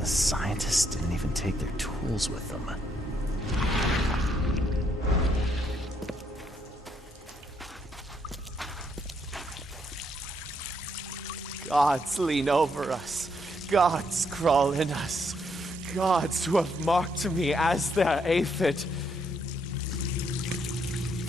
The scientists didn't even take their tools with them. Gods lean over us. Gods crawl in us. Gods who have marked me as their aphid.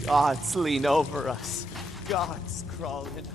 Gods lean over us. Gods crawl in us.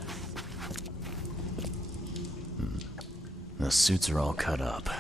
The suits are all cut up.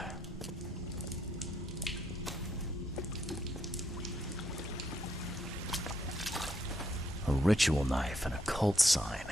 A ritual knife and a cult sign.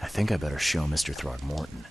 I think I better show Mr. Throgmorton.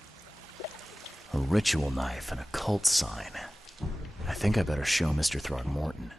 A ritual knife and a cult sign. I think I better show Mr. Throgmorton.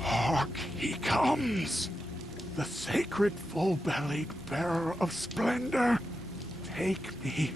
Hark, he comes! The sacred full-bellied bearer of splendor. Take me,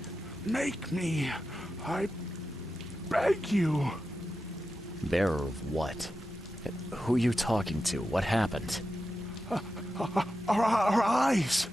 make me, I beg you. Bearer of what? Who are you talking to? What happened? Our eyes,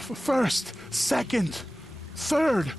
first, second, third,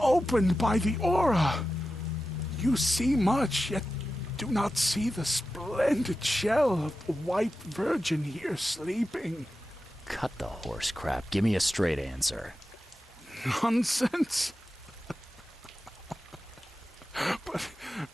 opened by the aura. You see much, yet do not see the splendid shell of the white virgin here sleeping. Cut the horse crap. Give me a straight answer. Nonsense.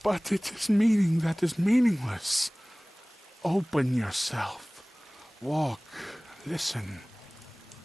But it is meaning that is meaningless. Open yourself. Walk, listen,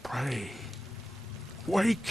pray. Wake,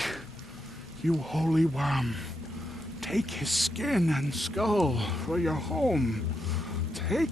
you holy worm. Take his skin and skull for your home. Take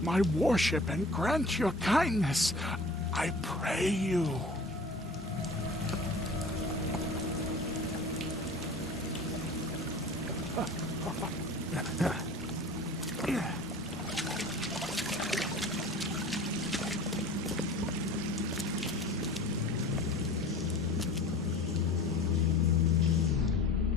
my worship and grant your kindness. I pray you.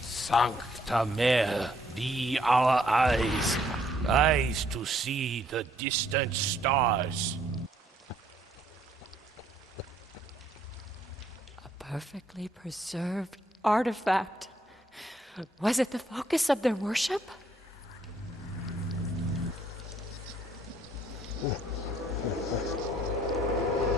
Sancta Mare, be our eyes, eyes to see the distant stars. A perfectly preserved artifact. Was it the focus of their worship? A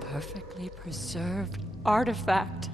perfectly preserved artifact.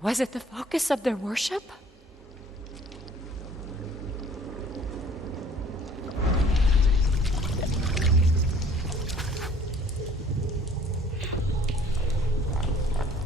Was it the focus of their worship?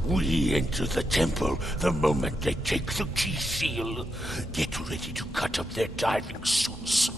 We enter the temple the moment they take the key seal. Get ready to cut up their diving suits.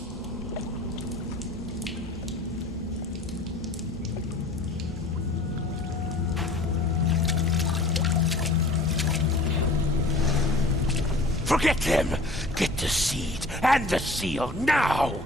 Forget them! Get the seed and the seal now!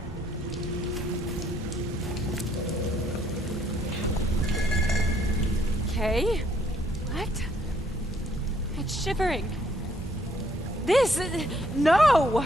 Okay. What? It's shivering. This... No!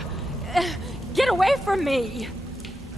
Get away from me!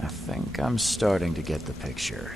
I think I'm starting to get the picture.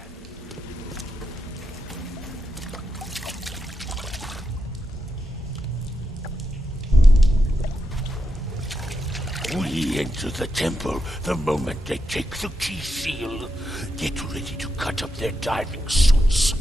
We enter the temple the moment they take the key seal. Get ready to cut up their diving suits.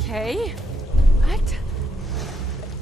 Okay. What?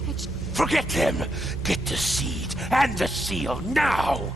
It's... Forget them! Get the seed and the seal now!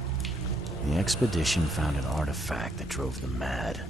The expedition found an artifact that drove them mad.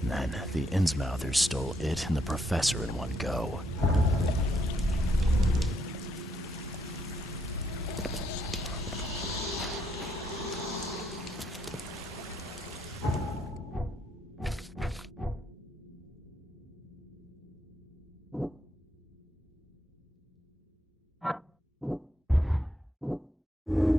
And then the Innsmouthers stole it and the professor in one go.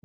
A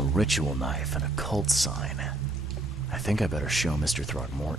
ritual knife and a cult sign. I think I better show Mr. Throgmorton.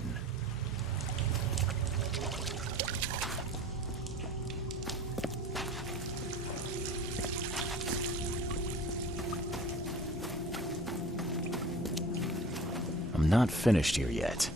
I'm not finished here yet.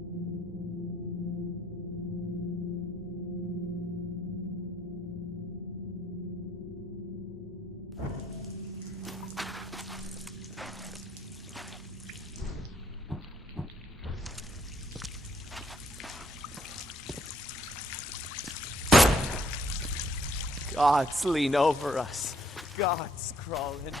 Gods lean over us. Gods crawl in us.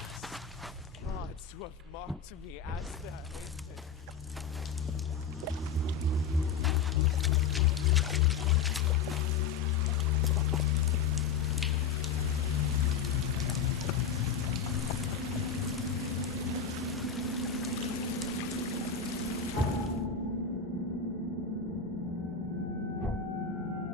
Gods who have marked me as their aphid.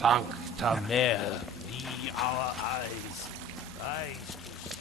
Sancta Mare, be our eyes, eyes to see.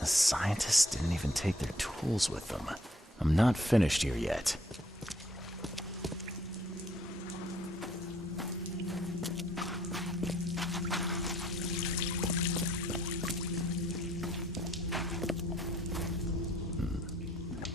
The scientists didn't even take their tools with them. I'm not finished here yet.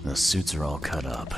The suits are all cut up.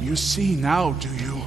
You see now, do you?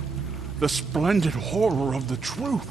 The splendid horror of the truth.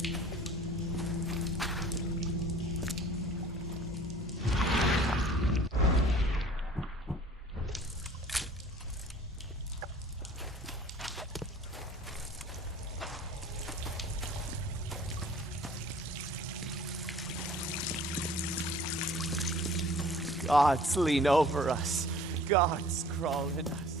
Gods lean over us. Gods crawl in us.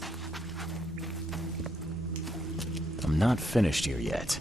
I'm not finished here yet.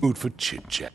Food for chit-chat.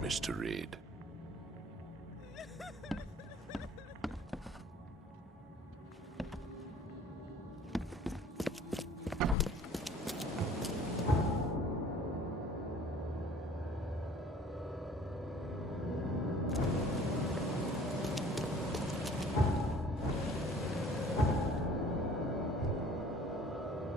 Mr. Reed.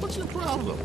What's your problem?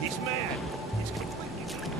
He's mad. He's completely mad.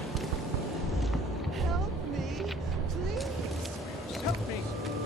Help me, please. Help me,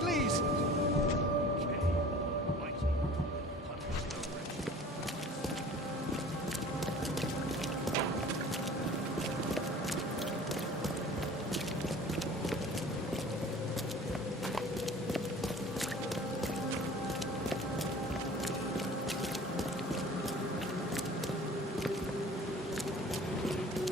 please.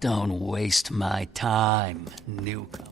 Don't waste my time, newcomer.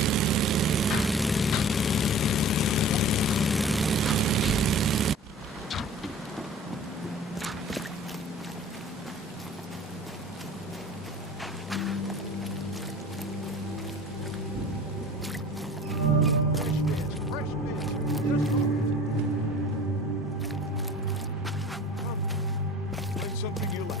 Something you like.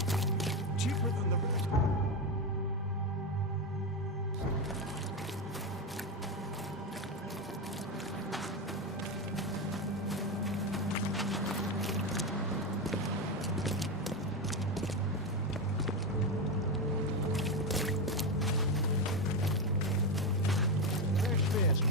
Cheaper than the rest.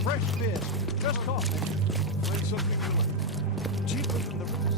Fresh fish. Just caught. Find something you like. Cheaper than the rest.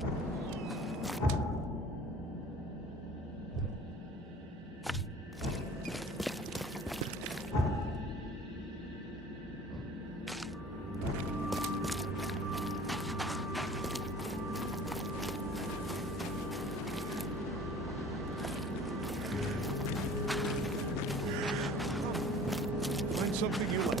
Something you like.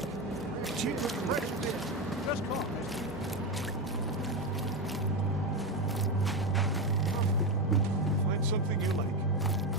Cheaper than fresh fish. Just caught. Find something you like.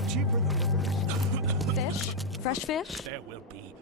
Cheaper than the rest. Fish? Fresh fish? There will be.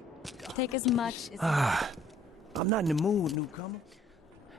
Take as much as... I'm not in the mood, newcomer.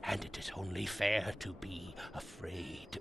And it is only fair to be afraid.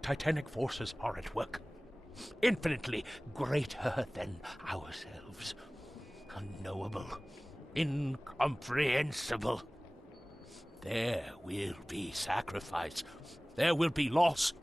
Titanic forces are at work. Infinitely greater than ourselves. Unknowable. Incomprehensible. There will be sacrifice. There will be loss.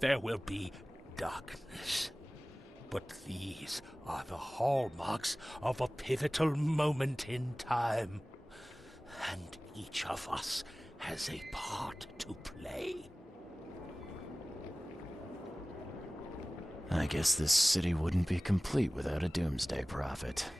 There will be darkness. But these are the hallmarks of a pivotal moment in time. And each of us has a part to play. I guess this city wouldn't be complete without a doomsday prophet.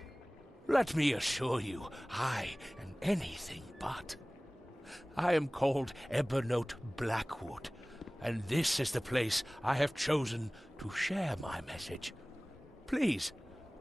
Let me assure you, I am anything but. I am called Ebernote Blackwood, and this is the place I have chosen to share my message. Please,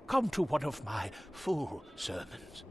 come to one of my full sermons.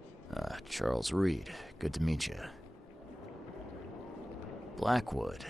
Charles Reed. Good to meet you. Blackwood.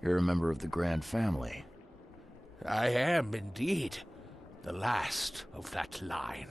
You're a member of the Grand Family. I am indeed the last of that line.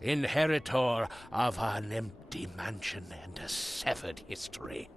Inheritor of an empty mansion and a severed history.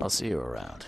I'll see you around.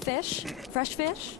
Fish? Fresh fish?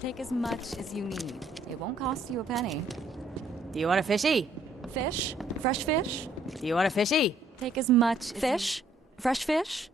Take as much as you need. It won't cost you a penny. Do you want a fishy? Fish? Fresh fish? Do you want a fishy? Take as much as Fish? Fresh fish?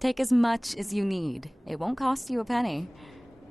Take as much as you need. It won't cost you a penny.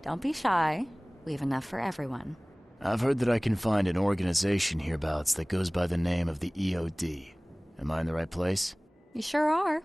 Don't be shy. We have enough for everyone. I've heard that I can find an organization hereabouts that goes by the name of the EOD. Am I in the right place? You sure are.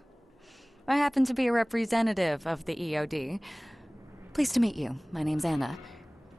I happen to be a representative of the EOD. Pleased to meet you. My name's Anna.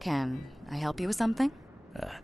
Can I help you with something?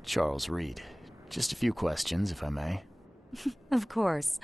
Charles Reed. Just a few questions, if I may. Of course.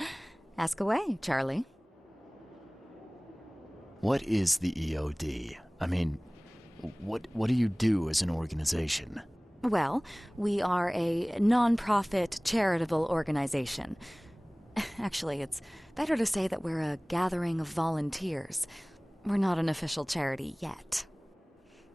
Ask away, Charlie. What is the EOD? I mean, what do you do as an organization? Well, we are a non-profit charitable organization. Actually, it's better to say that we're a gathering of volunteers. We're not an official charity yet.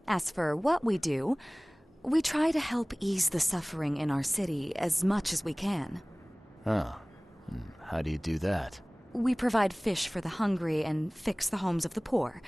As for what we do, we try to help ease the suffering in our city as much as we can. Oh, how do you do that? We provide fish for the hungry and fix the homes of the poor.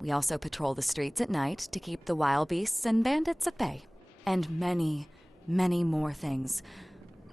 We also patrol the streets at night to keep the wild beasts and bandits at bay. And many, many more things.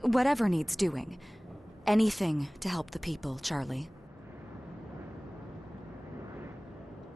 Whatever needs doing. Anything to help the people, Charlie.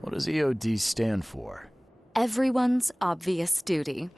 What does EOD stand for? Everyone's obvious duty.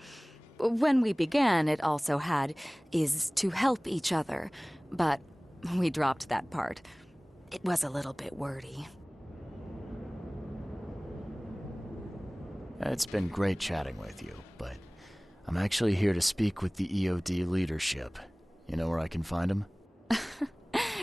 When we began, it also had is to help each other, but we dropped that part. It was a little bit wordy. It's been great chatting with you, but I'm actually here to speak with the EOD leadership. You know where I can find them?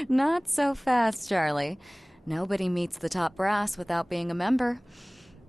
Not so fast, Charlie. Nobody meets the top brass without being a member.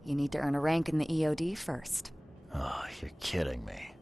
You need to earn a rank in the EOD first. Oh, you're kidding me.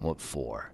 What for?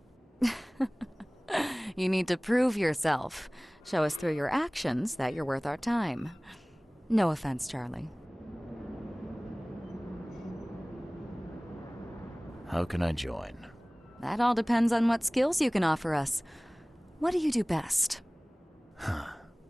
You need to prove yourself. Show us through your actions that you're worth our time. No offense, Charlie. How can I join? That all depends on what skills you can offer us. What do you do best?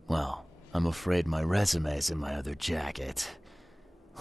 Well, I'm afraid my resume's in my other jacket.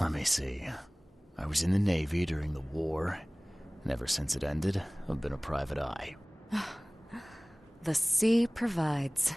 Let me see. I was in the Navy during the war, and ever since it ended, I've been a private eye. The sea provides.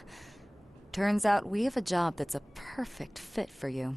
Turns out we have a job that's a perfect fit for you.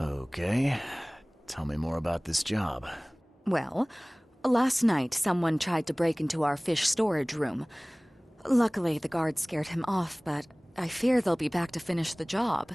Okay. Tell me more about this job. Well, last night someone tried to break into our fish storage room. Luckily, the guards scared him off, but I fear they'll be back to finish the job.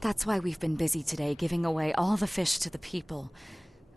That's why we've been busy today giving away all the fish to the people.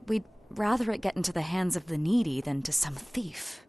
We'd rather it get into the hands of the needy than to some thief.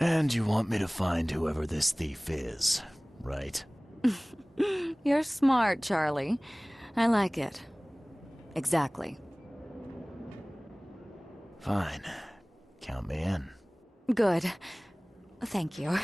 And you want me to find whoever this thief is, right? You're smart, Charlie. I like it. Exactly. Fine. Count me in. Good. Thank you.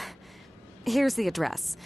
Here's the address.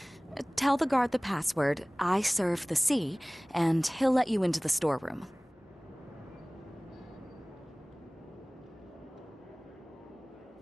Tell the guard the password, I serve the sea, and he'll let you into the storeroom.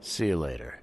See you later.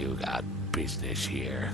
you got business here?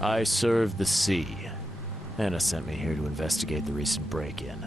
I serve the sea. Anna sent me here to investigate the recent break-in.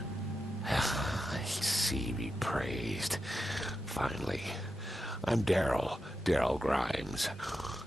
Sea be praised. Finally. I'm Daryl Grimes.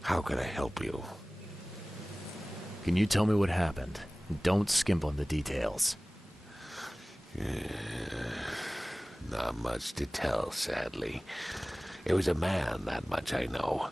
How can I help you? Can you tell me what happened? Don't skimp on the details. Not much to tell, sadly. It was a man, that much I know.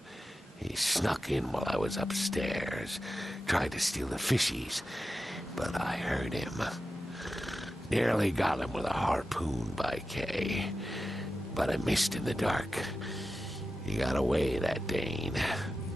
He snuck in while I was upstairs, tried to steal the fishies, but I heard him. Nearly got him with a harpoon by Kay, but I missed in the dark. He got away, that Dane,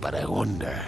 but I wonder,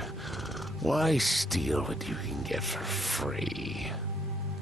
why steal what you can get for free?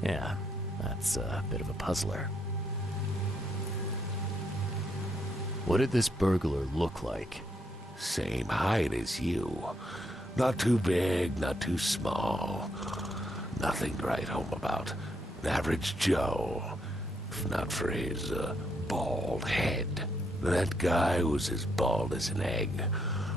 Yeah, that's a bit of a puzzler. What did this burglar look like? Same height as you. Not too big, not too small. Nothing to write home about. An average Joe. If not for his, bald head. That guy was as bald as an egg.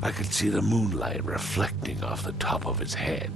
I could see the moonlight reflecting off the top of his head.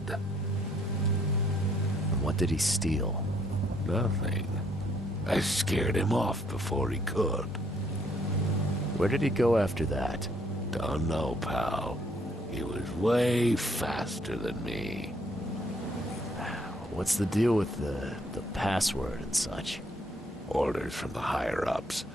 And what did he steal? Nothing. I scared him off before he could. Where did he go after that? Don't know, pal. He was way faster than me. What's the deal with the password and such? Orders from the higher-ups.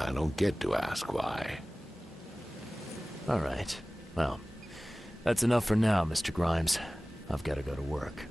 I don't get to ask why. All right. Well, that's enough for now, Mr. Grimes. I've got to go to work.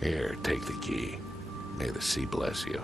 Here, take the key. May the sea bless you.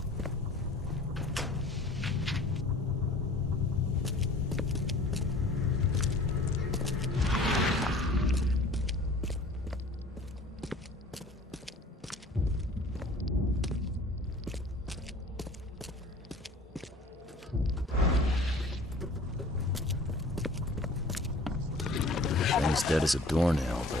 He's dead as a doornail, but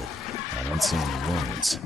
I don't see any wounds.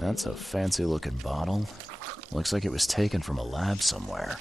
That's a fancy-looking bottle. Looks like it was taken from a lab somewhere.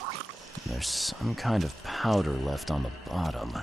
There's some kind of powder left on the bottom.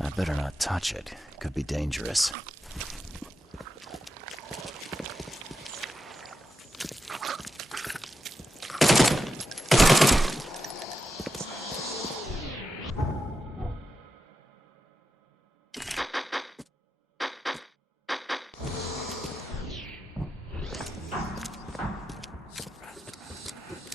I'd better not touch it. It could be dangerous.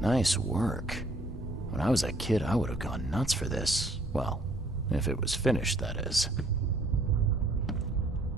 Nice work. When I was a kid, I would have gone nuts for this. Well, if it was finished, that is.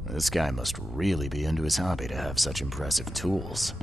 This guy must really be into his hobby to have such impressive tools.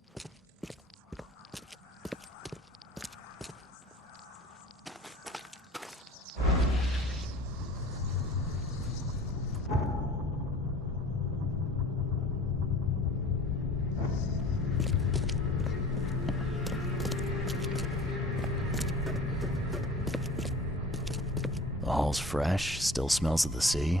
The hall's fresh, still smells of the sea.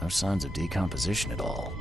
No signs of decomposition at all.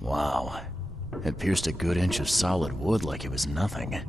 Wow. It pierced a good inch of solid wood like it was nothing.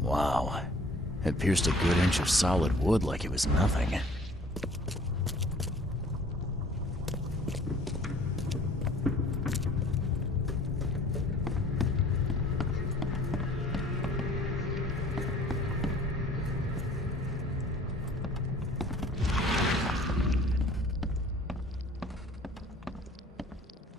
Wow. It pierced a good inch of solid wood like it was nothing.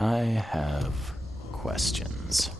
I have questions.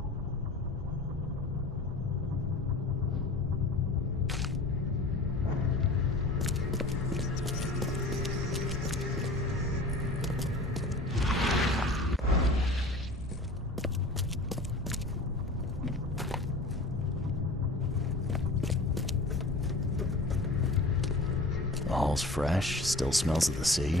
The hall's fresh, still smells of the sea.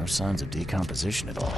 No signs of decomposition at all.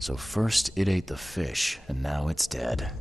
So first it ate the fish, and now it's dead.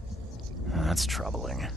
That's troubling.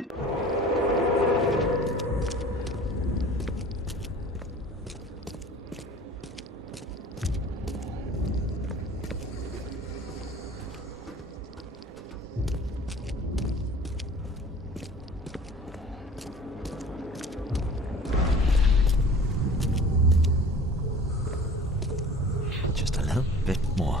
Just a little bit more.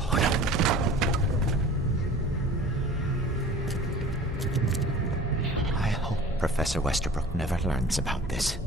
Oh no. I hope Professor Westerbrook never learns about this.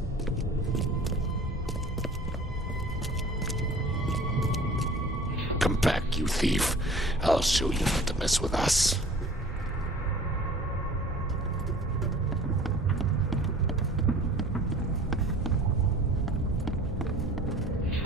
Come back, you thief. I'll show you not to mess with us.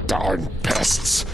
Darn pests.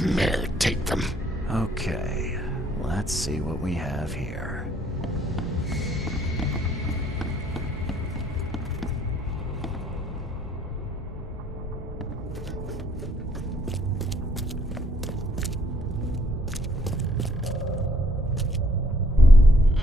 Mayor, take them. Okay, let's see what we have here.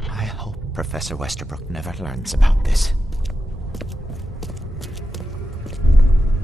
I hope Professor Westerbrook never learns about this.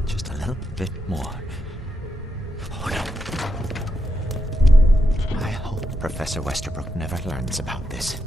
Just a little bit more. Oh no. I hope Professor Westerbrook never learns about this.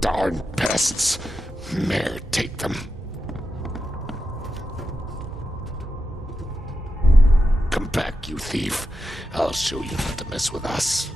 Darn pests. Mayor, take them. Come back, you thief. I'll show you not to mess with us.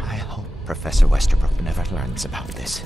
I hope Professor Westerbrook never learns about this.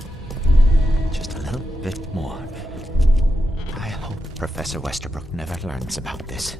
Just a little bit more. I hope Professor Westerbrook never learns about this.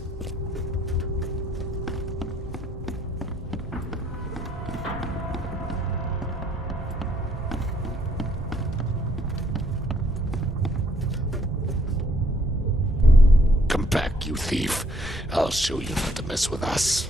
Come back, you thief. I'll show you not to mess with us.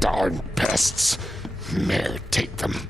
Darn pests. Mayor, take them.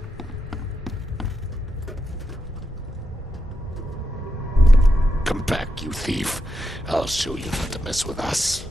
Come back, you thief. I'll show you not to mess with us.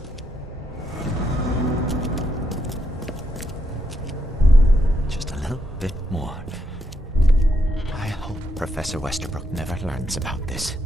Just a little bit more. I hope Professor Westerbrook never learns about this.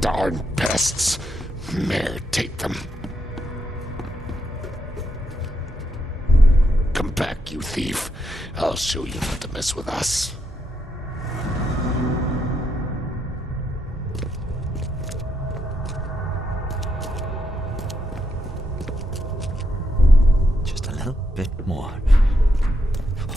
Darn pests. Mayor, take them. Come back, you thief. I'll show you not to mess with us. Just a little bit more.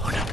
Oh no.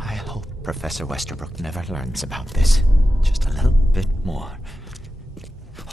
I hope Professor Westerbrook never learns about this. Just a little bit more.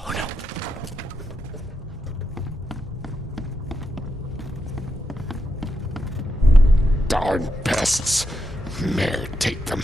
Oh no. Darn pests. May take them.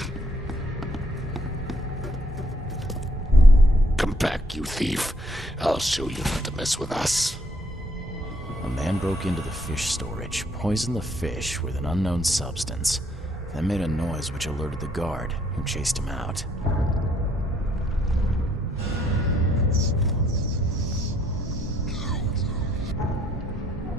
Come back, you thief. I'll show you not to mess with us. A man broke into the fish storage, poisoned the fish with an unknown substance, then made a noise which alerted the guard, who chased him out.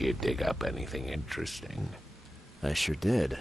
You dig up anything interesting? I sure did.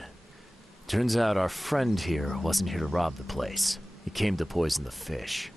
Turns out our friend here wasn't here to rob the place. He came to poison the fish.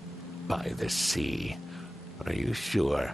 By the sea. Are you sure?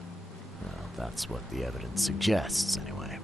Well, that's what the evidence suggests, anyway.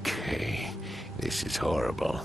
Okay, this is horrible.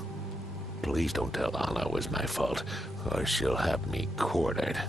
Please don't tell Anna it was my fault, or she'll have me quartered.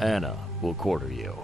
Anna will quarter you.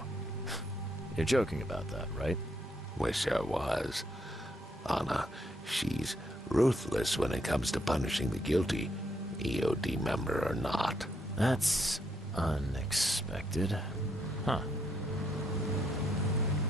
You're joking about that, right? Wish I was. Anna, she's ruthless when it comes to punishing the guilty, EOD member or not. That's unexpected. Huh.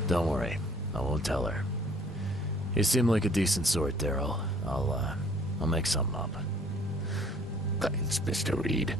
Don't worry, I won't tell her. You seem like a decent sort, Daryl. I'll make something up. Thanks, Mr. Reed.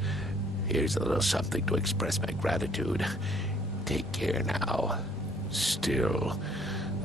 Here's a little something to express my gratitude. Take care now. Still,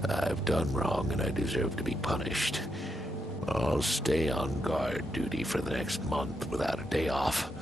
I've done wrong and I deserve to be punished. I'll stay on guard duty for the next month without a day off.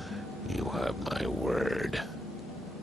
You have my word.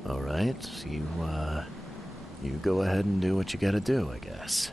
All right, you go ahead and do what you gotta do, I guess.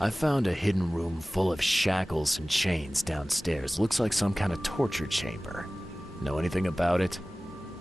I found a hidden room full of shackles and chains downstairs. Looks like some kind of torture chamber. Know anything about it?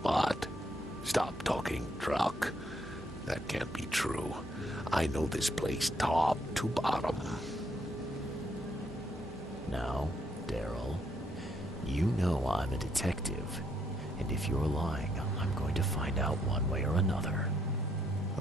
What? Stop talking truck. That can't be true. I know this place top to bottom. Now, Daryl, you know I'm a detective. And if you're lying, I'm going to find out one way or another.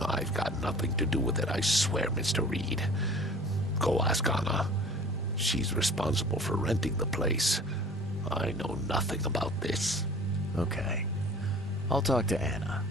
I've got nothing to do with it, I swear, Mr. Reed. Go ask Anna. She's responsible for renting the place. I know nothing about this. Okay. I'll talk to Anna.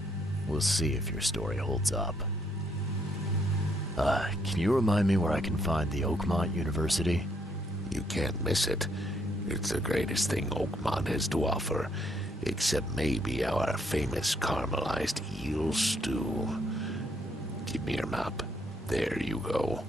We'll see if your story holds up. Can you remind me where I can find the Oakmont University? You can't miss it. It's the greatest thing Oakmont has to offer, except maybe our famous caramelized eel stew. Give me your map. There you go.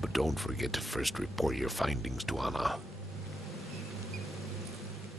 But don't forget to first report your findings to Anna.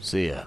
See ya.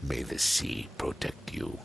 May the sea protect you.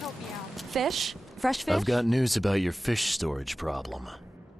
Help me out. Fish? Fresh fish? I've got news about your fish storage problem.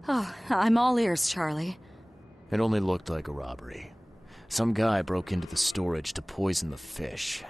Oh, I'm all ears, Charlie. It only looked like a robbery. Some guy broke into the storage to poison the fish.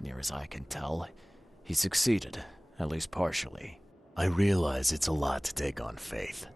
Near as I can tell, he succeeded, at least partially. I realize it's a lot to take on faith.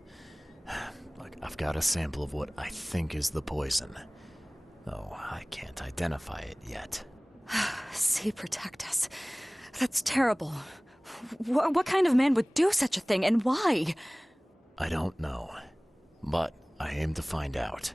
Look, I've got a sample of what I think is the poison, though I can't identify it yet. See, protect us. That's terrible. What kind of man would do such a thing, and why? I don't know, but I aim to find out.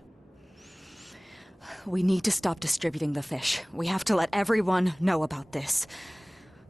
We need to stop distributing the fish. We have to let everyone know about this.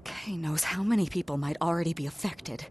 Kay knows how many people might already be affected.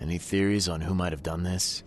Any theories on who might have done this?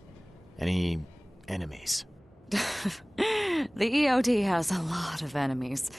Any enemies? The EOD has a lot of enemies.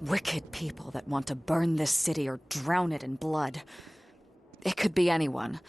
Wicked people that want to burn this city or drown it in blood. It could be anyone.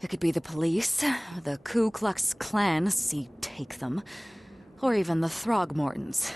It could be the police, the Ku Klux Klan, see, take them, or even the Throgmortons.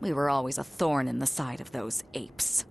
We were always a thorn in the side of those apes.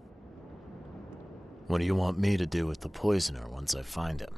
What do you want me to do with the poisoner once I find him?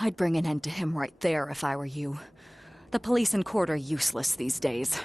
I'd bring an end to him right there if I were you. The police and court are useless these days.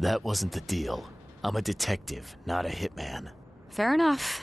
That wasn't the deal. I'm a detective, not a hitman. Fair enough.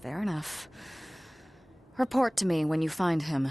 Fair enough. Report to me when you find him.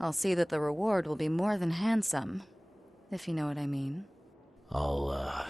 I'll see that the reward will be more than handsome, if you know what I mean. I'll,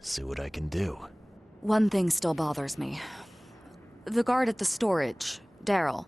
see what I can do. One thing still bothers me. The guard at the storage, Daryl.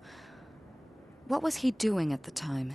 What was he doing at the time?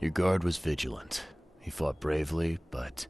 Your guard was vigilant. He fought bravely, but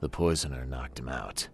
the poisoner knocked him out.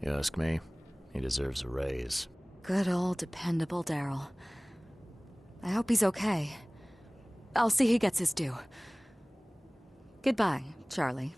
You ask me, he deserves a raise. Good old dependable Daryl. I hope he's okay. I'll see he gets his due. Goodbye, Charlie.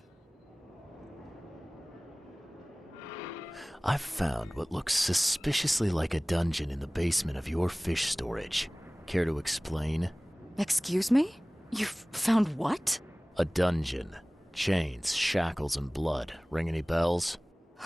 I've found what looks suspiciously like a dungeon in the basement of your fish storage. Care to explain? Excuse me? You've found what? A dungeon. Chains, shackles, and blood. Ring any bells?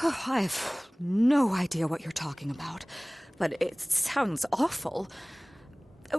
I have no idea what you're talking about, but it sounds awful.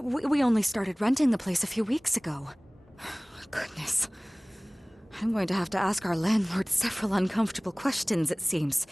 We only started renting the place a few weeks ago. Goodness. I'm going to have to ask our landlord several uncomfortable questions, it seems.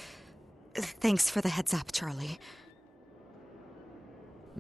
Thanks for the heads up, Charlie.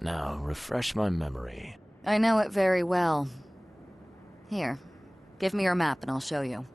Now, refresh my memory. I know it very well. Here, give me your map and I'll show you.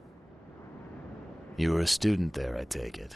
You were a student there, I take it.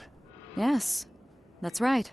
Yes, that's right.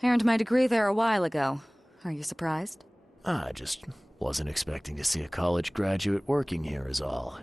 I earned my degree there a while ago. Are you surprised? I just wasn't expecting to see a college graduate working here is all.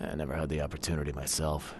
I never had the opportunity myself.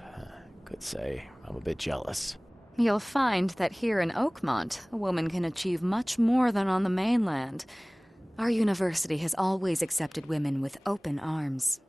Could say I'm a bit jealous. You'll find that here in Oakmont, a woman can achieve much more than on the mainland. Our university has always accepted women with open arms.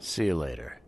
See you later.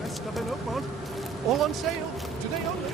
Best stuff in Oakmont. All on sale. Today only.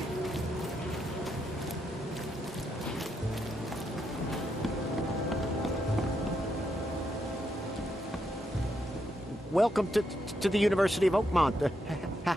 Welcome to the University of Oakmont.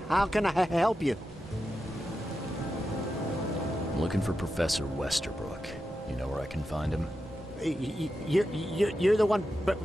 How can I help you? I'm looking for Professor Westerbrook. You know where I can find him? You're the one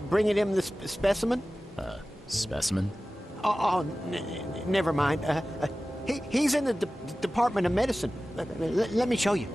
bringing him the specimen? Specimen? Oh, never mind. He's in the Department of Medicine. Let me show you.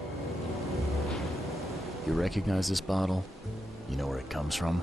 You recognize this bottle? You know where it comes from?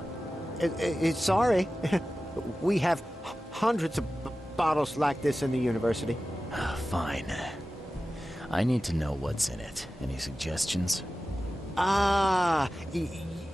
Sorry. We have hundreds of bottles like this in the university. Fine. I need to know what's in it. Any suggestions?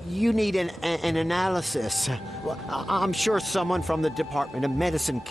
You need an analysis. Well, I'm sure someone from the Department of Medicine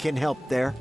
can help there.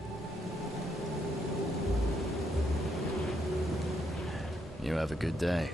You have a good day.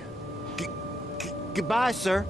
Goodbye, sir.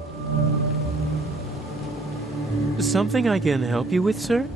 Something I can help you with, sir?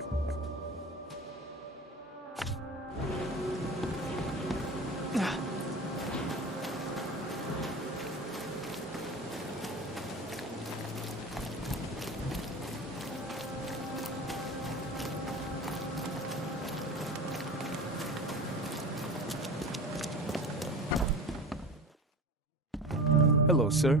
Hello, sir.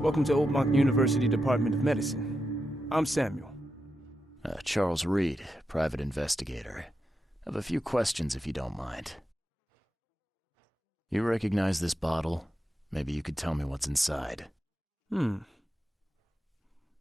Welcome to Oakmont University Department of Medicine. I'm Samuel. Charles Reed, private investigator. I have a few questions if you don't mind. You recognize this bottle? Maybe you could tell me what's inside.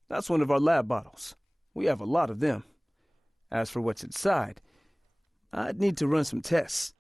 That's one of our lab bottles. We have a lot of them. As for what's inside, I'd need to run some tests.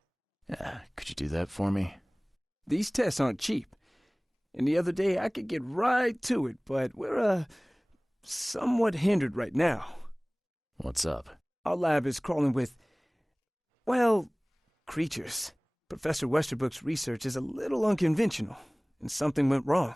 Could you do that for me? These tests aren't cheap. And the other day I could get right to it, but we're, somewhat hindered right now. What's up? Our lab is crawling with, well, creatures. Professor Westerbrook's research is a little unconventional, and something went wrong.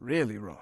Really wrong.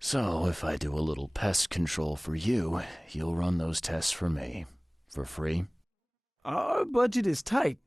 So, if I do a little pest control for you, you'll run those tests for me. For free? Our budget is tight.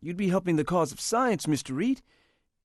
You'd be helping the cause of science, Mr. Reed.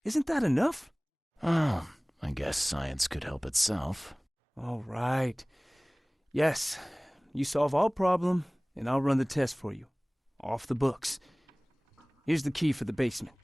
Isn't that enough? Oh, I guess science could help itself. All right. Yes, you solve our problem, and I'll run the test for you. Off the books. Here's the key for the basement.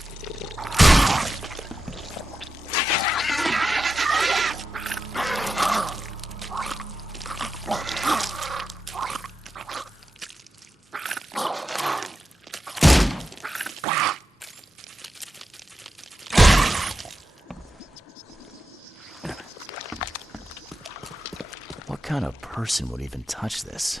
What kind of person would even touch this?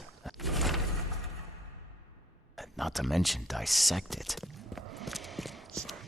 Not to mention dissect it.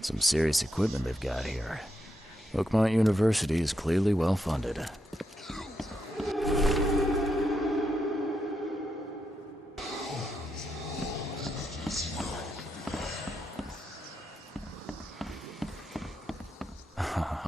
Some serious equipment they've got here. Oakmont University is clearly well funded.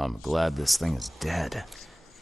I'm glad this thing is dead.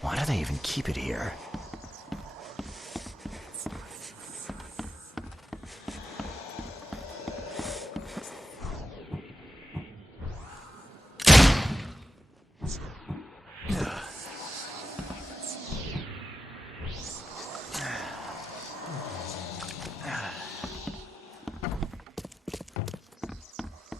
Why do they even keep it here?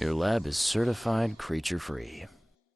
Your lab is certified creature-free.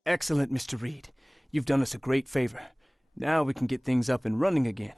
Excellent, Mr. Reed. You've done us a great favor. Now we can get things up and running again.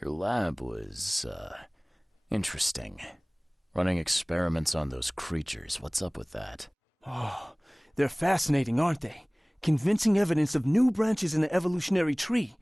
Your lab was, interesting. Running experiments on those creatures. What's up with that? Oh, they're fascinating, aren't they? Convincing evidence of new branches in the evolutionary tree.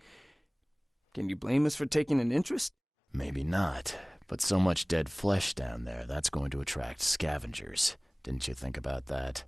Can you blame us for taking an interest? Maybe not, but so much dead flesh down there, that's going to attract scavengers. Didn't you think about that?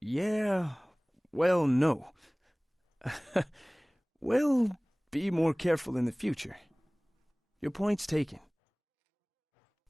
Yeah, well, no. We'll be more careful in the future. Your point's taken.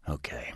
Okay.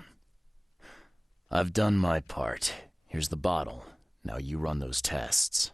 I've done my part. Here's the bottle. Now you run those tests.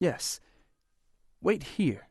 Yes. Wait here.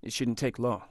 It shouldn't take long.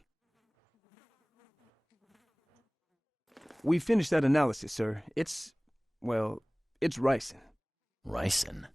We finished that analysis, sir. It's ricin. Ricin?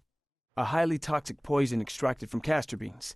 A highly toxic poison extracted from castor beans.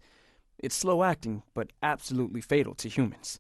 It's slow-acting, but absolutely fatal to humans.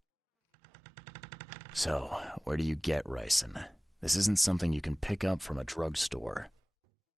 So, where do you get ricin? This isn't something you can pick up from a drugstore.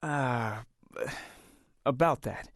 About that.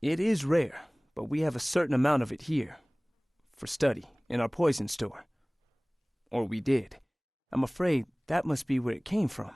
It is rare, but we have a certain amount of it here. For study, in our poison store. Or we did. I'm afraid that must be where it came from.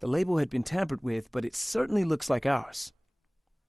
The label had been tampered with, but it certainly looks like ours.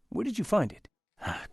Where did you find it?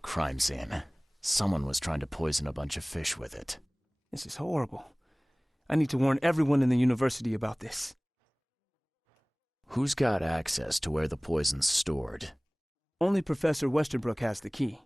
Crime scene. Someone was trying to poison a bunch of fish with it. This is horrible. I need to warn everyone in the university about this. Who's got access to where the poison's stored? Only Professor Westerbrook has the key.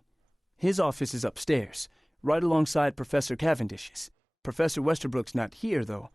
His office is upstairs, right alongside Professor Cavendish's. Professor Westerbrook's not here, though.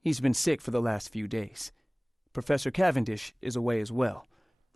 He's been sick for the last few days. Professor Cavendish is away as well,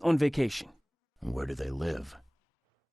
on vacation. Where do they live?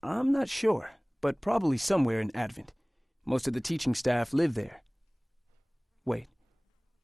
I'm not sure, but probably somewhere in Advent. Most of the teaching staff live there. Wait,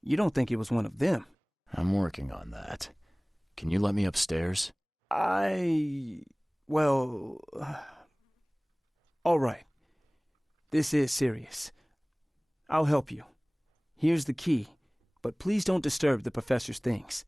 you don't think it was one of them? I'm working on that. Can you let me upstairs? All right. This is serious. I'll help you. Here's the key, but please don't disturb the professor's things.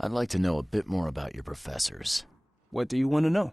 I'd like to know a bit more about your professors. What do you want to know?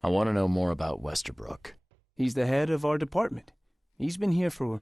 I want to know more about Westerbrook. He's the head of our department. He's been here for,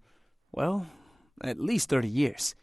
at least 30 years.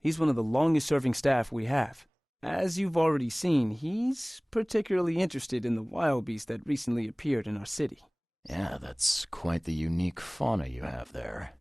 He's one of the longest-serving staff we have. As you've already seen, he's particularly interested in the wild beast that recently appeared in our city. Yeah, that's quite the unique fauna you have there.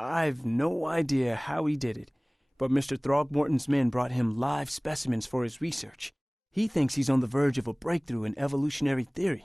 I've no idea how he did it, but Mr. Throgmorton's men brought him live specimens for his research. He thinks he's on the verge of a breakthrough in evolutionary theory.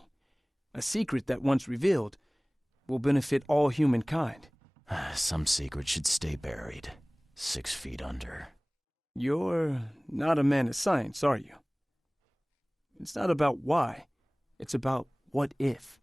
A secret that, once revealed, will benefit all humankind. Some secret should stay buried, 6 feet under. You're not a man of science, are you? It's not about why. It's about what if.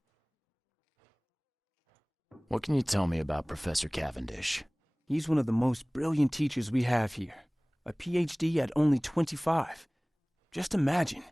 What can you tell me about Professor Cavendish? He's one of the most brilliant teachers we have here. A PhD at only 25. Just imagine.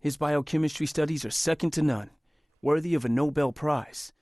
His biochemistry studies are second to none, worthy of a Nobel Prize.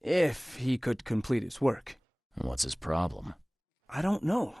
If he could complete his work. What's his problem? I don't know.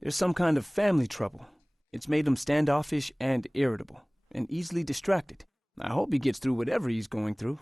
There's some kind of family trouble. It's made him standoffish and irritable, and easily distracted. I hope he gets through whatever he's going through.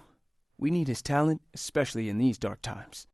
We need his talent, especially in these dark times.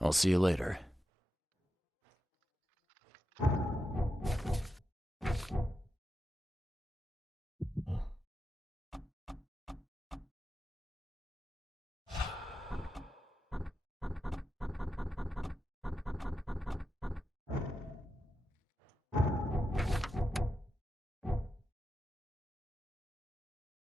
I'll see you later.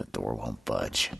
The door won't budge.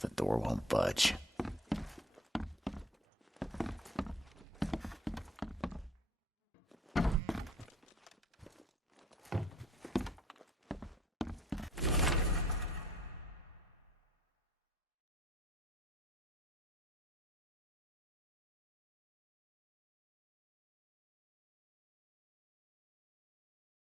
The door won't budge.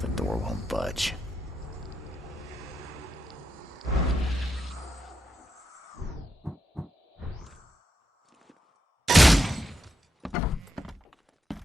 The door won't budge.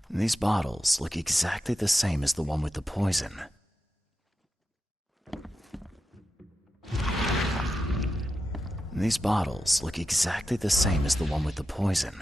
These bottles look exactly the same as the one with the poison. These bottles look exactly the same as the one with the poison.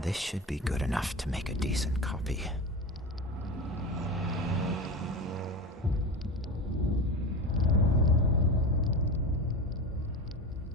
This should be good enough to make a decent copy.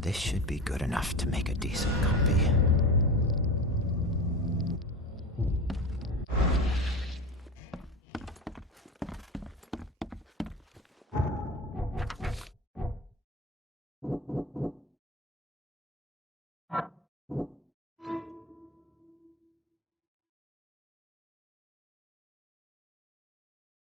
This should be good enough to make a decent copy.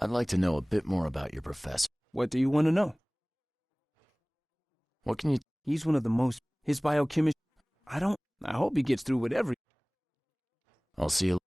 I'd like to know a bit more about your professor. What do you want to know? What can you... He's one of the most... His biochemistry... I hope he gets through whatever... I'll see you...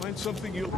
Find something you'll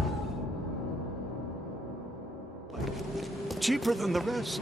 like. Cheaper than the rest.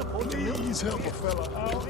Please help a fella out.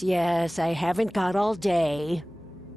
Yes, I haven't got all day.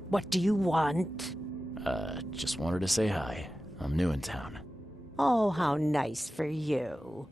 What do you want? Just wanted to say hi. I'm new in town. Oh, how nice for you.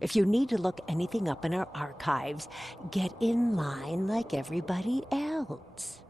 If you need to look anything up in our archives, get in line like everybody else.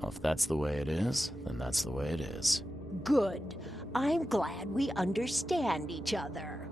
Well, if that's the way it is, then that's the way it is. Good. I'm glad we understand each other.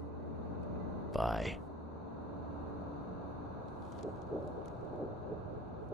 Bye.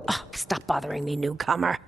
Oh, stop bothering me, newcomer.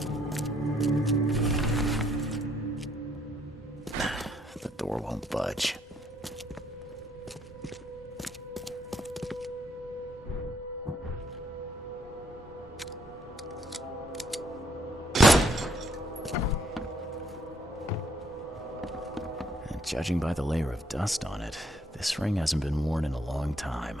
Judging by the layer of dust on it, this ring hasn't been worn in a long time.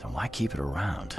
So why keep it around?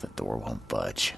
The door won't budge.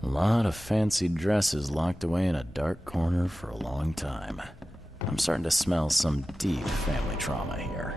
A lot of fancy dresses locked away in a dark corner for a long time. I'm starting to smell some deep family trauma here.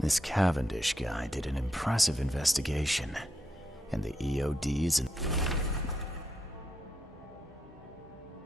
This Cavendish guy did an impressive investigation, and the EOD's in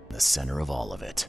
the center of all of it.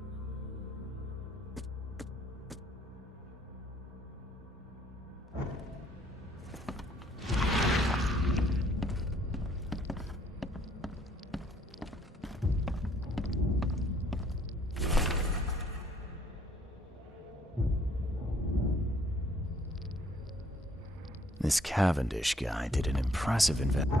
This Cavendish guy did an impressive investigation,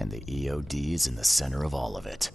and the EOD's in the center of all of it.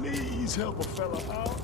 Please help a fella out.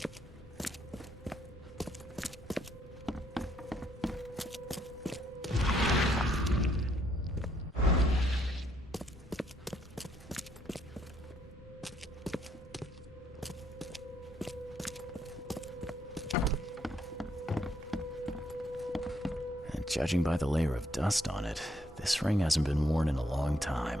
Judging by the layer of dust on it, this ring hasn't been worn in a long time.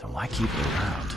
So why keep it around?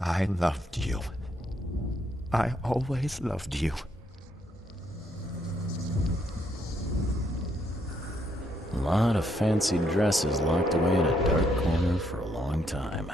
I loved you. I always loved you. A lot of fancy dresses locked away in a dark corner for a long time.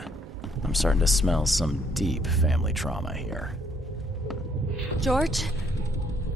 I'm starting to smell some deep family trauma here. George,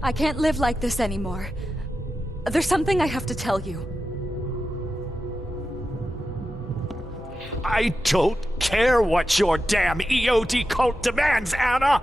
I can't live like this anymore. There's something I have to tell you. I don't care what your damn EOD cult demands, Anna!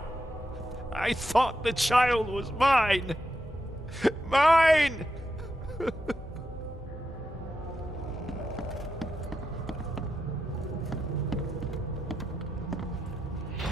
I thought the child was mine! Mine!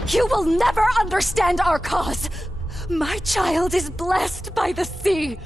You will never understand our cause! My child is blessed by the sea!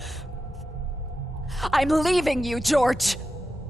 I'm leaving you, George!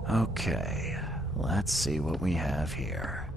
Okay, let's see what we have here.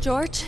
George?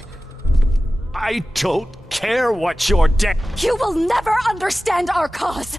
I don't care what your You will never understand our cause!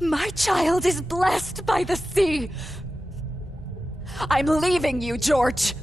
My child is blessed by the sea! I'm leaving you, George!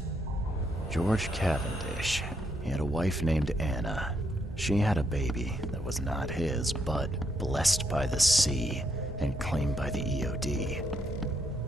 George Cavendish. He had a wife named Anna. She had a baby that was not his, but blessed by the sea and claimed by the EOD.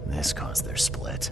This caused their split.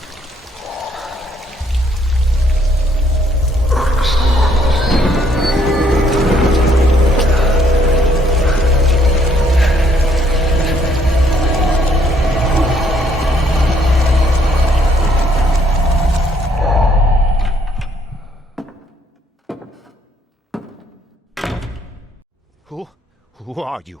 Who are you?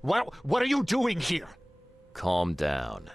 What are you doing here? Calm down.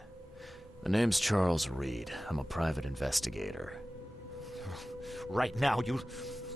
The name's Charles Reed. I'm a private investigator. Right now, you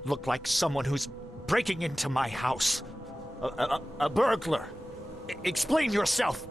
look like someone who's breaking into my house. A burglar. Explain yourself.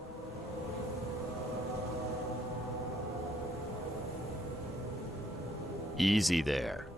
Easy there.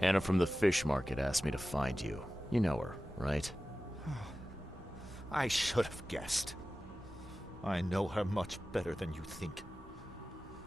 Anna from the fish market asked me to find you. You know her, right? I should have guessed. I know her much better than you think.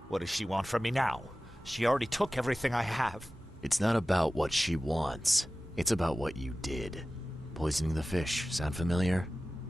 What does she want from me now? She already took everything I have. It's not about what she wants. It's about what you did. Poisoning the fish. Sound familiar?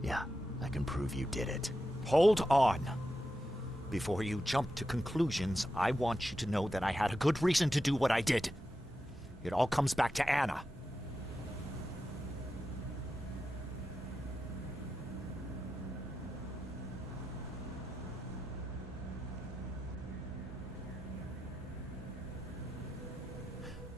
Yeah, I can prove you did it. Hold on. Before you jump to conclusions, I want you to know that I had a good reason to do what I did. It all comes back to Anna.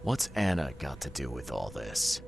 What's Anna got to do with all this?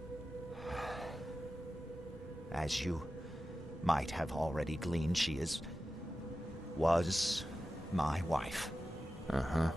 As you might have already gleaned, she was my wife. Uh-huh.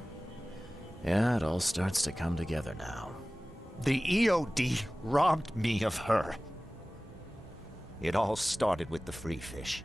Yeah, it all starts to come together now. The EOD robbed me of her. It all started with the free fish.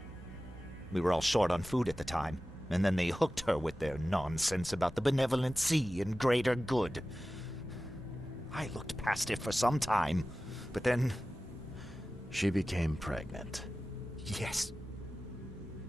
We were all short on food at the time, and then they hooked her with their nonsense about the benevolent sea and greater good. I looked past it for some time, but then... She became pregnant. Yes.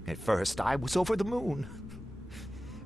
At first, I was over the moon.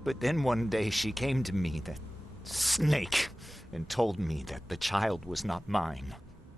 But then one day she came to me, that snake, and told me that the child was not mine.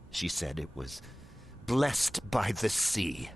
She said it was blessed by the sea,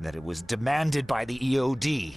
that it was demanded by the EOD.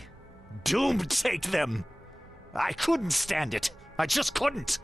Doom take them! I couldn't stand it. I just couldn't.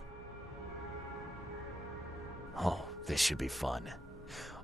Oh, this should be fun.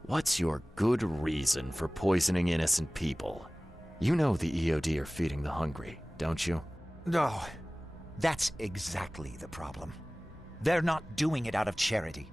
What's your good reason for poisoning innocent people? You know the EOD are feeding the hungry, don't you? No, that's exactly the problem. They're not doing it out of charity.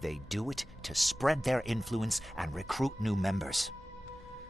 They do it to spread their influence and recruit new members.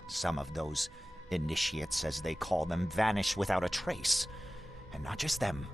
Some of those initiates, as they call them, vanish without a trace. And not just them.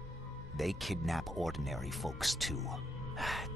They kidnap ordinary folks, too.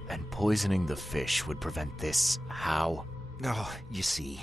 And poisoning the fish would prevent this. How? Oh, you see,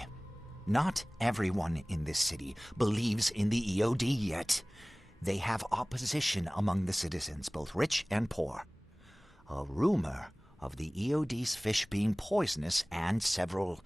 not everyone in this city believes in the EOD yet. They have opposition among the citizens, both rich and poor. A rumor of the EOD's fish being poisonous and several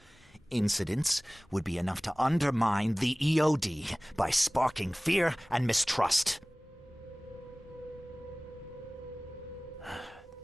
incidents would be enough to undermine the EOD by sparking fear and mistrust.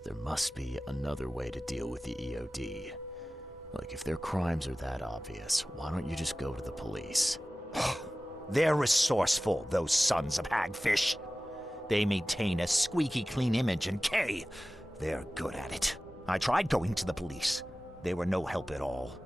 There must be another way to deal with the EOD. Like, if their crimes are that obvious, why don't you just go to the police? They're resourceful, those sons of hagfish. They maintain a squeaky clean image, and they're good at it. I tried going to the police. They were no help at all.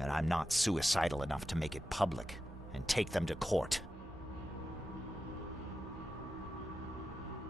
And I'm not suicidal enough to make it public and take them to court.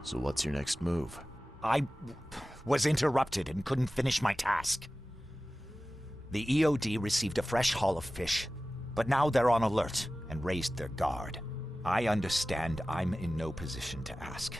So what's your next move? I was interrupted and couldn't finish my task. The EOD received a fresh haul of fish, but now they're on alert and raised their guard. I understand I'm in no position to ask.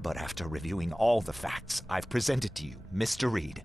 But after reviewing all the facts I've presented to you, Mr. Reed,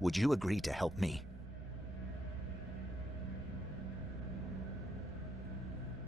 would you agree to help me?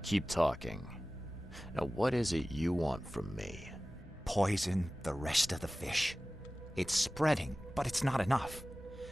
Keep talking. Now, what is it you want from me? Poison the rest of the fish. It's spreading, but it's not enough.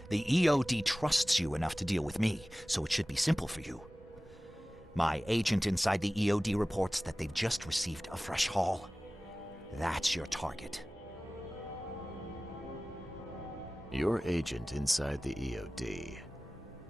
The EOD trusts you enough to deal with me, so it should be simple for you. My agent inside the EOD reports that they've just received a fresh haul. That's your target. Your agent inside the EOD.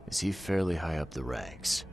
Is he fairly high up the ranks?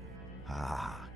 Ah,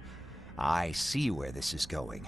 I see where this is going.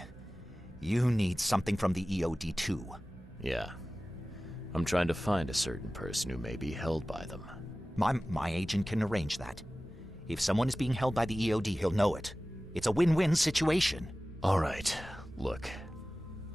You need something from the EOD too. Yeah. I'm trying to find a certain person who may be held by them. My agent can arrange that. If someone is being held by the EOD, he'll know it. It's a win-win situation. All right. Look,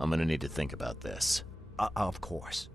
I'm gonna need to think about this. Of course.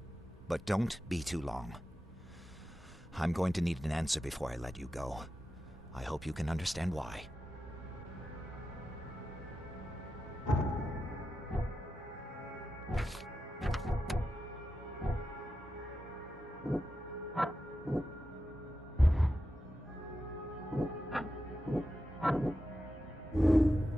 But don't be too long. I'm going to need an answer before I let you go. I hope you can understand why.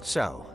So,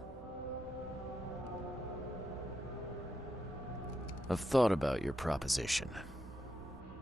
I've thought about your proposition.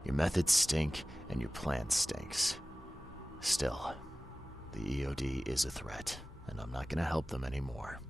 Your methods stink, and your plan stinks. Still, the EOD is a threat, and I'm not gonna help them anymore.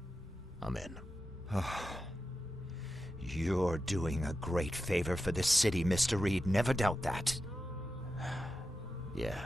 I'm in. You're doing a great favor for this city, Mr. Reed. Never doubt that. Yeah,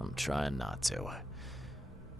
I'm trying not to.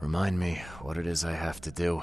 Remind me what it is I have to do.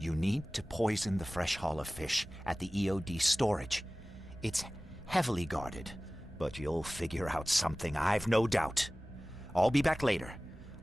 You need to poison the fresh haul of fish at the EOD storage. It's heavily guarded, but you'll figure out something, I've no doubt. I'll be back later.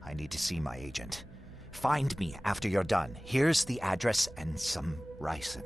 I need to see my agent. Find me after you're done. Here's the address and some ricin.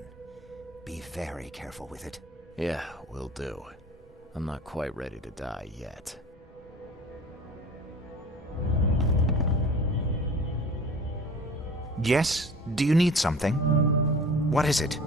Be very careful with it. Yeah, will do. I'm not quite ready to die yet. Yes? Do you need something? What is it?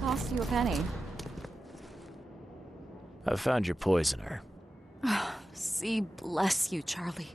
Cost you a penny. I've found your poisoner. See, bless you, Charlie.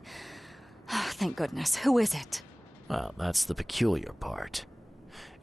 Thank goodness. Who is it? Well, that's the peculiar part.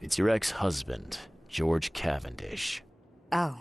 It's your ex-husband, George Cavendish. Oh.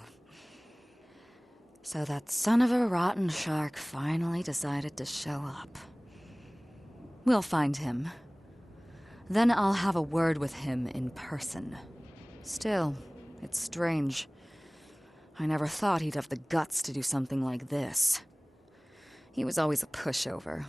So that son of a rotten shark finally decided to show up. We'll find him. Then I'll have a word with him in person. Still, it's strange. I never thought he'd have the guts to do something like this. He was always a pushover.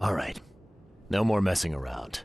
All right. No more messing around.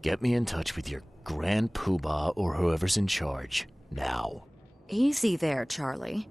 Get me in touch with your Grand Poobah or whoever's in charge, now. Easy there, Charlie.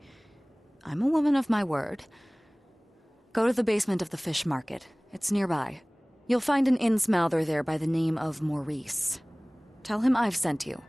I'm a woman of my word. Go to the basement of the fish market. It's nearby. You'll find an Innsmouther there by the name of Maurice. Tell him I've sent you.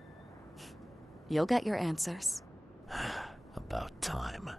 You'll get your answers. About time.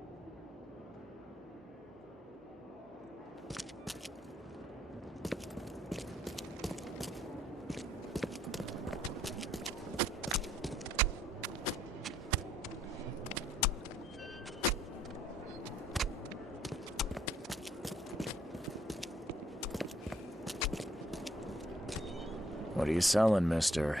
What are you selling, mister?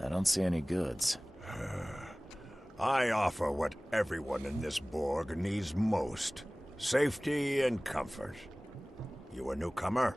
I don't see any goods. I offer what everyone in this Borg needs most. Safety and comfort. You a newcomer?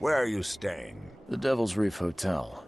Where are you staying? The Devil's Reef Hotel.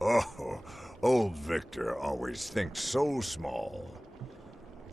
Oh, old Victor always thinks so small.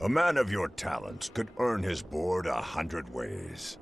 A man of your talents could earn his board 100 ways.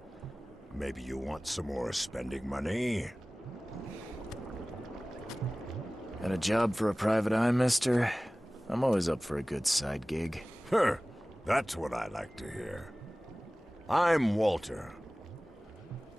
Maybe you want some more spending money? Got a job for a private eye, mister? I'm always up for a good side gig. That's what I like to hear. I'm Walter.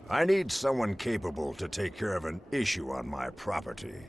I need someone capable to take care of an issue on my property.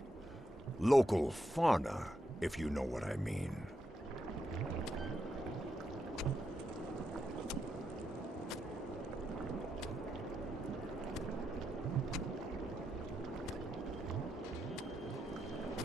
Local fauna, if you know what I mean.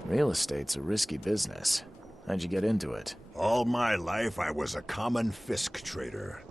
Real estate's a risky business. How'd you get into it? All my life I was a common Fisk trader.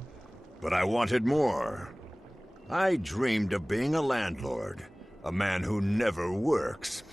But I wanted more. I dreamed of being a landlord, A man who never works.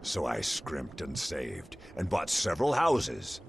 So I scrimped and saved, and bought several houses.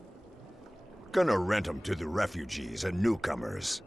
Gonna rent them to the refugees and newcomers.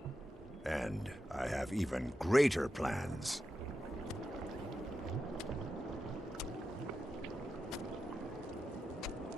And I have even greater plans.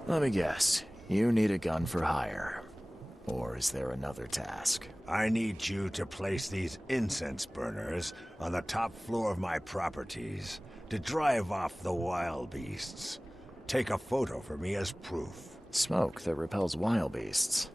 Let me guess. You need a gun for hire. Or is there another task? I need you to place these incense burners on the top floor of my properties to drive off the wild beasts. Take a photo for me as proof. Smoke that repels wild beasts.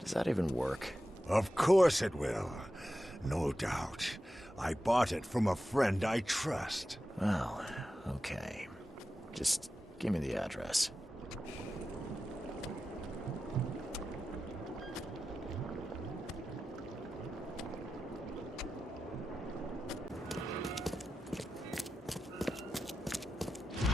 Does that even work? Of course it will. No doubt. I bought it from a friend I trust. Well, okay. Just give me the address.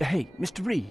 Hey, Mr. Reed.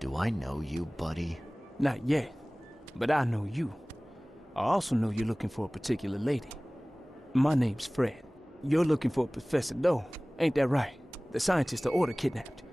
Do I know you, buddy? Not yet, but I know you. I also know you're looking for a particular lady. My name's Fred. You're looking for Professor Doe, ain't that right? The scientist the Order kidnapped.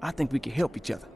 I think we can help each other.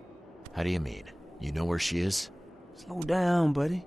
How do you mean? You know where she is? Slow down, buddy.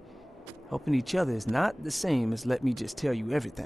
Helping each other is not the same as let me just tell you everything.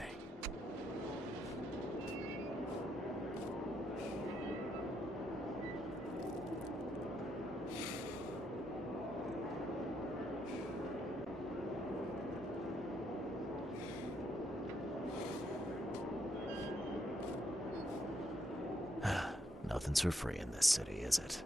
Nothing's for free in this city, is it?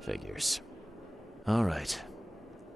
Figures. All right.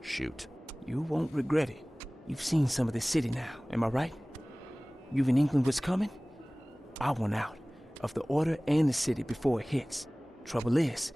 Shoot. You won't regret it. You've seen some of this city now, am I right? You've in England what's coming? I want out of the Order and the city before it hits. Trouble is,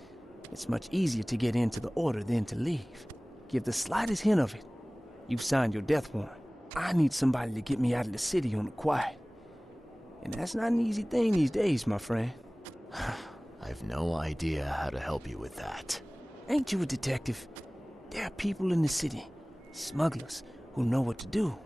it's much easier to get into the Order than to leave. Give the slightest hint of it, you've signed your death warrant. I need somebody to get me out of the city on the quiet. And that's not an easy thing these days, my friend. I've no idea how to help you with that. Ain't you a detective? There are people in the city, smugglers, who know what to do.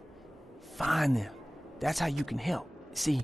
Find them. That's how you can help. See,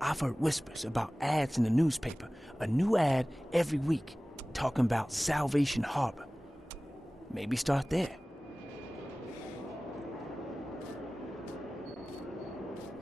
I've heard whispers about ads in the newspaper. A new ad every week, talking about Salvation Harbor. Maybe start there.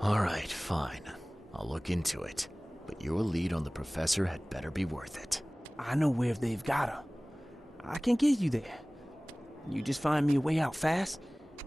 All right, fine. I'll look into it. but your lead on the professor had better be worth it. I know where they've got her. I can get you there. You just find me a way out fast,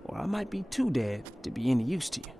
or I might be too dead to be any use to you.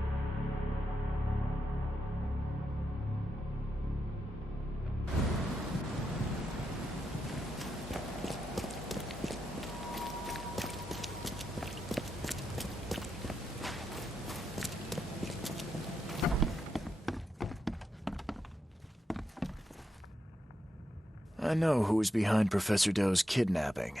I know who is behind Professor Doe's kidnapping.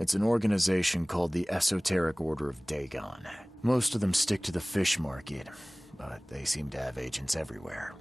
It's an organization called the Esoteric Order of Dagon. Most of them stick to the fish market, but they seem to have agents everywhere.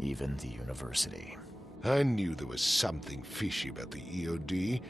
Even the university. I knew there was something fishy about the EOD,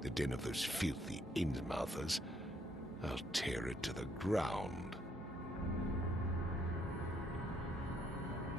the den of those filthy Innsmouthers. I'll tear it to the ground.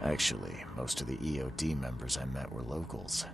Actually, most of the EOD members I met were locals.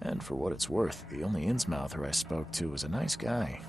And for what it's worth, the only Innsmouther I spoke to was a nice guy.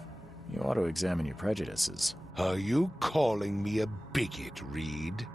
You ought to examine your prejudices. Are you calling me a bigot, Reed?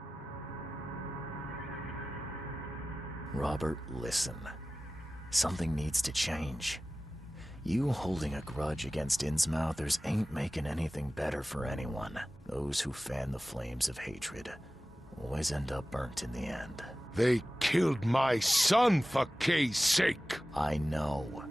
Robert, listen. Something needs to change. You holding a grudge against Innsmouthers ain't making anything better for anyone. Those who fan the flames of hatred always end up burnt in the end. They killed my son, for Kay's sake! I know.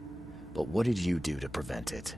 But what did you do to prevent it?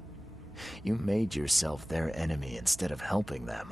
You made yourself their enemy instead of helping them.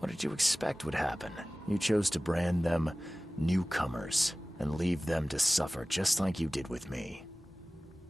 What did you expect would happen? You chose to brand them newcomers and leave them to suffer just like you did with me.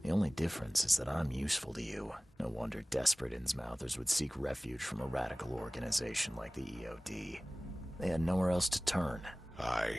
The only difference is that I'm useful to you. No wonder desperate Innsmouthers would seek refuge from a radical organization like the EOD. They had nowhere else to turn. I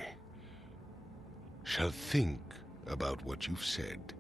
shall think about what you've said.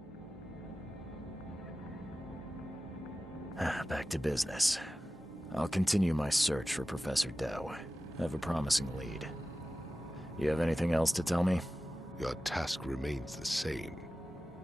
Back to business. I'll continue my search for Professor Doe. I have a promising lead. You have anything else to tell me? Your task remains the same.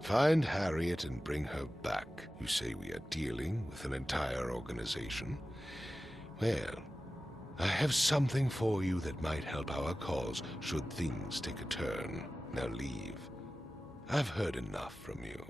Find Harriet and bring her back. You say we are dealing with an entire organization? Well, I have something for you that might help our cause should things take a turn. Now leave. I've heard enough from you.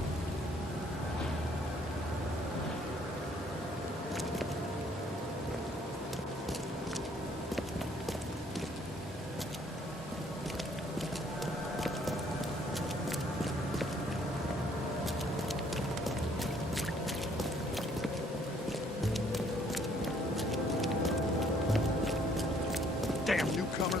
Damn newcomer.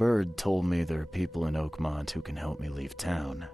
Bird told me there are people in Oakmont who can help me leave town.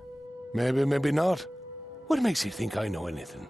Maybe, maybe not. What makes you think I know anything?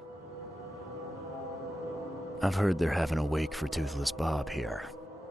I've heard they're having a wake for Toothless Bob here.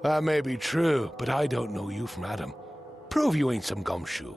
That may be true, but I don't know you from Adam. Prove you ain't some gumshoe.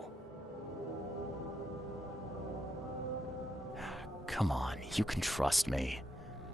Come on, you can trust me.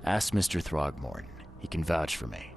Ask Mr. Throgmorton. He can vouch for me.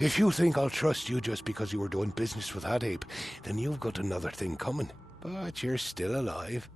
If you think I'll trust you just because you were doing business with that ape, then you've got another thing coming. But you're still alive.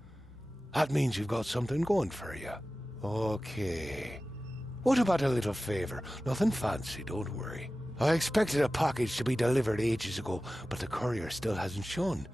That means you've got something going for you. Okay. What about a little favor? Nothing fancy, don't worry. I expected a package to be delivered ages ago, but the courier still hasn't shown.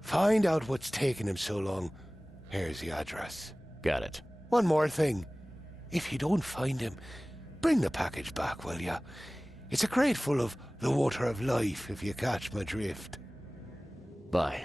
Find out what's taking him so long. Here's the address. Got it. One more thing. If you don't find him, bring the package back, will ya? It's a crate full of the water of life, if you catch my drift. Bye.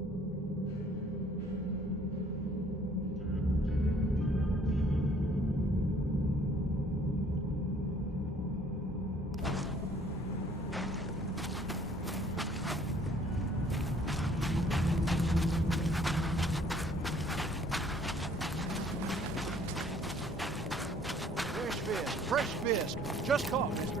Fresh fish. Just caught, mister.